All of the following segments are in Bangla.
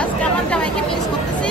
আজকে আমার জামাইকে মিস করতেছি।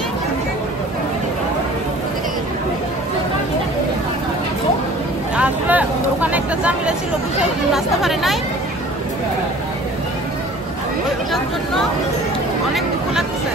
আসলে ওখানে একটা ঝামেলা ছিল, বিশেষ আসতে পারে নাই, ওইটার জন্য অনেক দুঃখ লাগতেছে।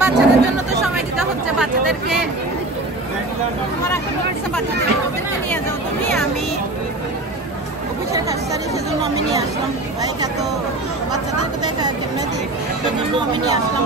বাচ্চাদের জন্য তো সময় দিতে হচ্ছে, বাচ্চাদেরকে তোমার এখন বাচ্চাদেরকে নিয়ে যাও তুমি, আমি অফিসের কাজ সারি, সেজন্য আমি নিয়ে আসলাম। একা তো বাচ্চাদেরকে তো একা কেমনে দিই, সেজন্য আমি নিয়ে আসলাম।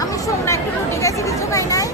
আমি শোন একটু রুটি খাইছি, কিছু খাই নাই,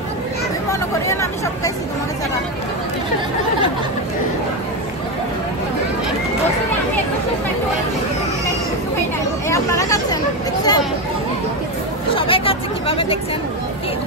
তুমি মনে করিও না আমি সব খাইছি তোমাকে ছাড়া। আপনারা খাচ্ছেন, দেখছেন সবাই খাচ্ছে কিভাবে, দেখছেন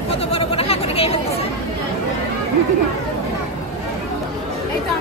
কত বড় বড় হা করে খেয়ে ফেলতেছে। এই তো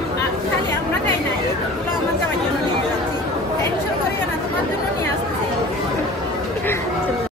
খালি আমরা খাই না, এগুলো আমার জামাই জন্য নিয়ে যাচ্ছি। টেনশন করিও না, তোমার জন্য নিয়ে আসতেছি।